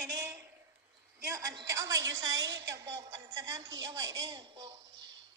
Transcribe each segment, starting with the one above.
ให้เด้เดี๋ยวอันจะเอาไว้อยู่ไสจะบอกอันสถานที่เอาไว้เด้อบอก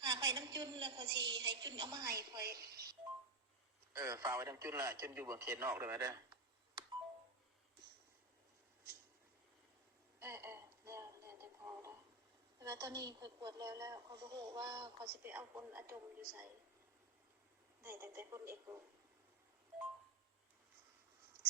หาไปน้ำจุนแล้วเขาสิให้จุนเอามาให้ข่อยฝากไว้น้ำจุนละจุนอยู่บนเขตนอกได้ไหมเด้อแล้วแต่พอได้แต่ว่าตอนนี้ข่อยปวดแล้วข่อยบ่ฮู้ว่าเขาสิไปเอาคนอาจมอยู่ไสได้ตั้งแต่คนเอกโก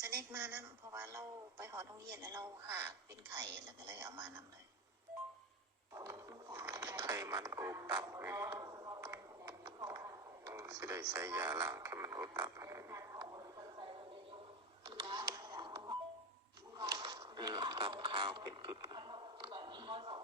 สเน็กมานำเพราะว่าเราไปหอโรงเรียนแล้วเราหากเป็นไข้แล้วก็เลยเอามานำเลยไขมันโอบตับเนี่ยสิได้ใส่ยาล้างไขมันโอบตับตับขาวเป็นจุด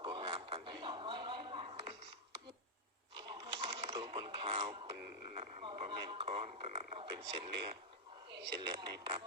โบงามปันตัวบนขาวเป็นบะเม็นก้อนตัวนั้นเป็นเส้นเลือดในตับ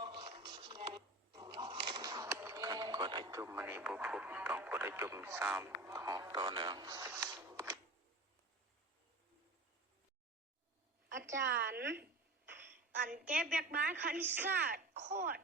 กดไอจุ่มมันนี่บ่พบต้องกดไอจุ่ม3 หอบต่อเนื่องอาจารย์แก้แบบบ้านคณิตศาสตร์โคต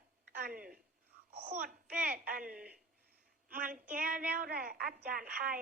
รเป็ดมันแก้แล้วได้อาจารย์ไทย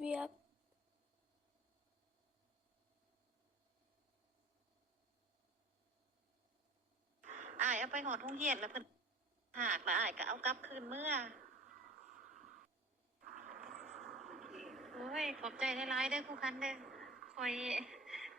เวียกเอาไปหอโรงเรียนแล้วเพิ่นหากแล้วก็เอากลับคืนเมื่อโอ้ยขอบใจหลายๆเด้อครูคันเด้อคอย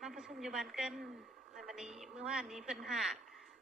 มาประชุมอยู่บ้านเกินแล้วบัดนี้เมื่อวานนี้เพิ่นหาก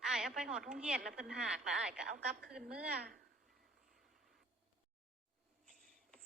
เอาไปหอโรงเรียนแล้วเพิ่นหากแล้วก็เอากลับคืนเมื่อ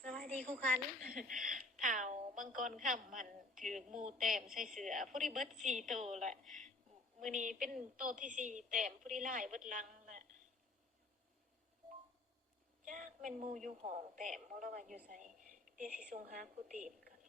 สวัสดีครูคันเฒ่ามังกรค่ำมันถือหมู่แต้มใส่เสื้อผู้ที่เบิด4โตแหละมื้อนี้เป็นโตที่4แต้มผู้ที่หลายเบิดหลังแหละจักแม่นหมู่อยู่ห้องแต้มบ่ล่ะว่าอยู่ไสเดี๋ยวสิส่งหาครูติดก่อน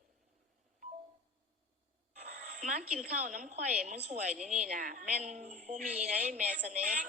มากินข้าวน้ำข่อยมันสวยนี่นะแม่นบ่มีได้แม่สเน็ก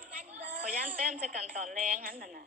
ขอย่านแต้มใส่กันตอนแรงหั่นน่ะ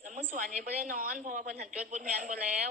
แล้วมื้อสวยนี้บ่ได้นอนเพราะว่าเพิ่นหันจดบนแฮนบ่แล้ว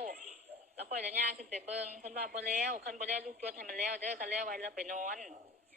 แล้วข่อยจะย่างขึ้นไปเบิ่งเพิ่นว่าบ่แล้วคันบ่แล้วลูกจดให้มันแล้วเด้อคันแล้วไว้แล้วไปนอน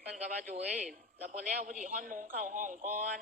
เพิ่นก็ว่าโดยแล้วบ่แล้วพอดีฮอดโมงเข้าห้องก่อน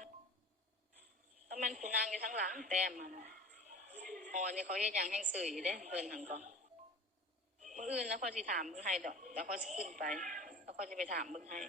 แล้วมันผู้นางอยู่ทางหลังแต้มอ๋อนี่เขาเฮ็ดหยังแห่งซื่ออยู่เด้เพิ่นหั่นก็มื้ออื่นแล้วข่อยสิถามเพิ่นให้ดอกแล้วข่อยสิขึ้นไปแล้วข่อยสิไปถามเพิ่นให้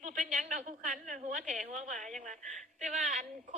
บ่เป็นหยังดอกครูคันหัวแถหัวหวาหยังว่าแต่ว่าค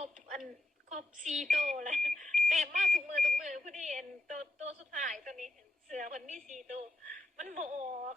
รบ4โตแล้วแต่มาทุกมื้อผู้นี้โตสุดท้ายตัวนี้เสือเพิ่นมี4โตมันบ่ออก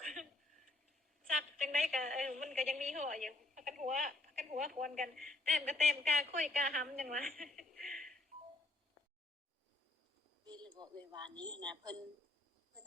ซักจังได๋ก็มันก็ยังมีหัวอยู่พากันหัวควรกันแต้มก็แต้มกาคุยกาหำหยังว่ามีระบบเวลานี้นะเพิ่น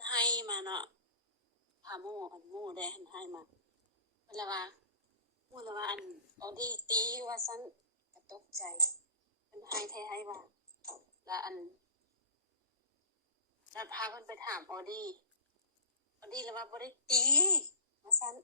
ให้มาเนาะพาหมู่ได้ให้มาเพิ่นละว่าหมู่ละว่าเอาดีตีว่าซั่นก็ตกใจเพิ่นให้แท้ให้ว่าแล้วแล้วพาเพิ่นไปถามออดี้แล้วว่าบ่ได้ตีว่าซั่น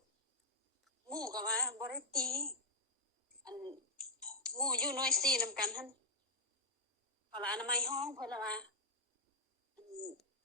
หมู่ก็ว่าบ่ได้ตีหมู่อยู่หน่วย4นำกันหั่นเขาละอนามัยห้องเพิ่นละว่า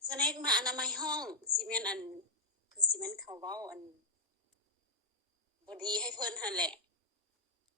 สเน็กมาอนามัยห้องสิแม่นคือสิแม่นเขาเว้าบ่ดีให้เพิ่นหั่นแหละ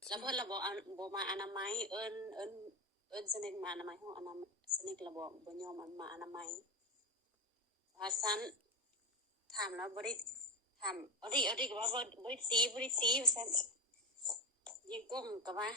แล้วเพิ่นละบ่มาอนามัยเอิ้นสเน็กมาอนามัยห้องสเน็กละบ่ยอมมาอนามัยว่าซั่นถามแล้วบ่ได้ถามเอาดิก็ว่าบ่ได้ตีว่าซั่นยิงก้มก็ว่า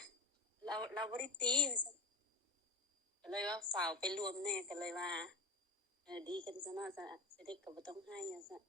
เราบ่ได้ตีว่าซั่นก็เลยว่าฝ่าวไปรวมแน่ก็เลยว่าดีกันซะเนาะสเน็กก็บ่ต้องให้ว่าซั่น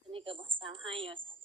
สเน็กก็บ่สาวให้ว่าซั่น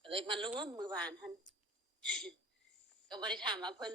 ก็เลยมารวมมื้อวานหั่นก็บ่ได้ถามว่าเพิ่น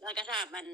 แล้วก็ถามมัน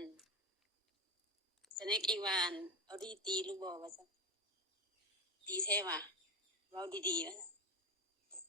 สเน็กอีกว่าเอาดีตีหรือบ่ว่าซั่นดีแท้ว่าเว้าดีๆว่า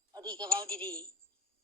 เอาดีก็เว้าดี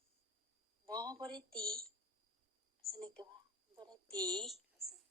ๆบ่ได้ตีสเน็กก็ว่าบ่ได้ตีว่าซั่น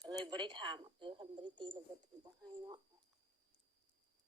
ก็เลยบ่ได้ถามคันบ่ได้ตีแล้วบ่ให้เนาะ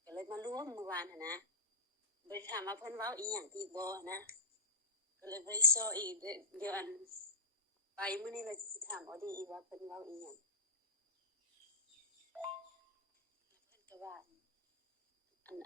ก็เลยมารวมมื้อวานหั่นนะบ่ได้ถามว่าเพิ่นเว้าอีหยังอีกบ่นะก็เลยบ่ได้ซ้ออีกเดี๋ยวไปมื้อนี้เลยสิถามเอาดีอีกว่าเพิ่นเว้าอีหยัง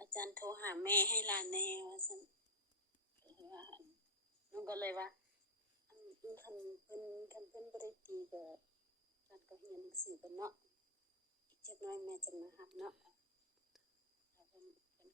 อาจารย์โทรหาแม่ให้หลานแน่ว่าซั่นก็เลยว่าหนูก็เลยว่าคันเพิ่นบ่ได้ตีก็ท่านก็เรียนหนังสือเพิ่นเนาะอีกจักหน่อยแม่จะมารับเนาะแล้วเพิ่น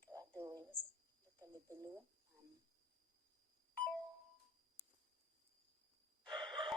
ก็ว่าโดยว่าซั่นแล้วก็เลยไปเลือก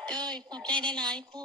เด้ยขอบใจได้หลายๆครู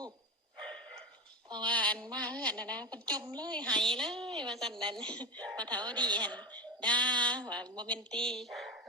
เพราะว่าอันมาเฮือนน่ะนะเพิ่นจมเลยไหายเลยว่าซั่นนั้น ว่าเฒ่าดีหั่นด่าว่าบ่แม่นติ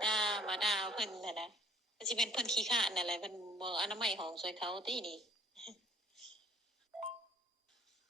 ด่าว่าด่าเพิ่นน่ะนะก็สิเป็นเพิ่นขี้คร้านนั่นแหละเพิ่นบ่อนามัยห้องช่วยเขาตินี่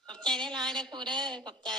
ขอบใจได้หลายๆเด้อครูเด้อขอบใจ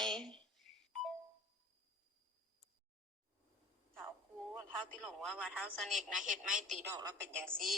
เท้าครูเท้าติหลงว่าเท้าสนิกนะเฮ็ดไม้ตีดอกแล้วเป็นจังซี่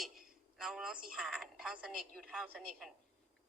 เราสิหาเท้าสนิกอยู่เท้าสนิก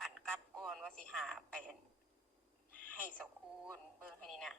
อันกลับก่อนว่าสิหาไปให้สักครูเบิ่งให้นี่นะ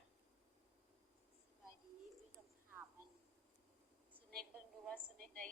สบายดีต้องถามสเน็กเบิ่งดูว่าสเน็กได้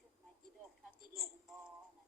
ทุกไม้ตีดอกเท่าที่ลงบ่นะ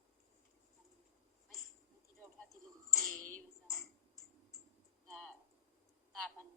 ไม่ตีดอกเท่าที่ลงเทว่าซั่นก็ตาม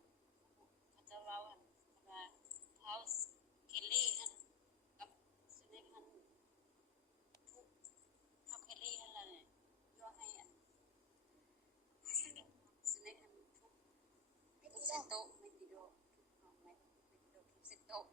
เขาจะเว้าว่าเฮาเคลลี่หั่นกับสเน็กหั่นทุกเฮาเคลลี่หั่นล่ะย่อให้สเน็กหั่นทุกเซโตะไม่ตีดอกทุกไม่ตีดอกทุกเซโตะ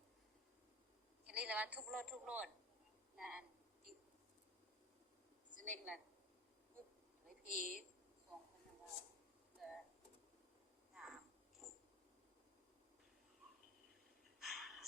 เคลลี่แล้วว่าทุกโลดนะติสเน็กล่ะทุกไว้พีสองคนน่ะว่าถาม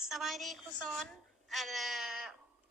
สบายดีครูสอนอัน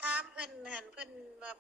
ถามเพิ่นหั่นเพิ่นแบบ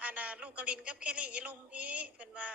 อันลูกกะลินกับเคลลี่อย่าลุมพี่เพิ่นว่า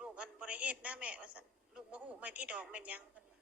ลูกอันบ่ได้เฮ็ดนะแม่ว่าซั่นลูกบ่ฮู้ไม้ที่ดอกแม่นหยังเพิ่นว่า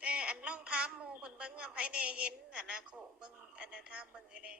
แต่อันลองถามหมู่เพิ่นเบิ่งว่าไผแน่เห็นหั่นนะโคเบิ่งอันน่ะถามเบิ่งให้แน่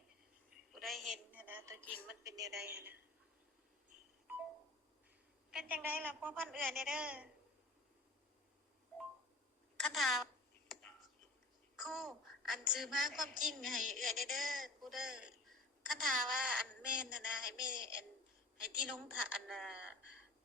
ผู้ใดเห็นหั่นนะตัวจริงมันเป็นแนวใดหั่นนะเป็นจังไดล่ะพ่อพันเอื้อแน่เด้อคันถามครูอันซื้อมาความจริงให้เอื้อแน่เด้อครูเด้อคันถามว่าอันแม่นหั่นนะให้แม่อันให้ที่ลงทะอันน่ะ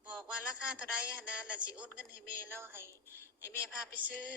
บอกว่าราคาเท่าใดหั่นนะแล้วสิโอนเงินให้แม่แล้วให้แม่พาไปซื้อ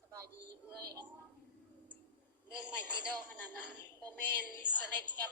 สบายดีเอ้ยเรื่องใหม่ตีดอกขนาดมันโบแมนสเน็กกับ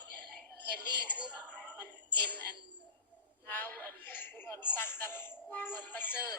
แคนดี้ทุกมันเป็นเท้าผู้ทอนซักกับคนประเสริฐ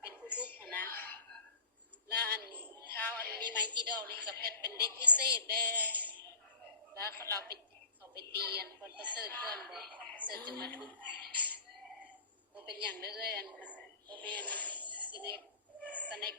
เป็นผู้ทุกข์นะแล้วเท้ามีไม้ตีดอกนี่กับเพชรเป็นเด็กพิเศษได้แล้วเราไปเขาไปตีคนประเสริฐก่อนบอกประเสริฐจะมาทุกข์โบเป็นอย่างเรื่อยโบแมนสเน็ก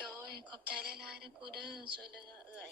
โดยขอบใจหลายๆนะครูเด้อช่วยเหลือเอื้อย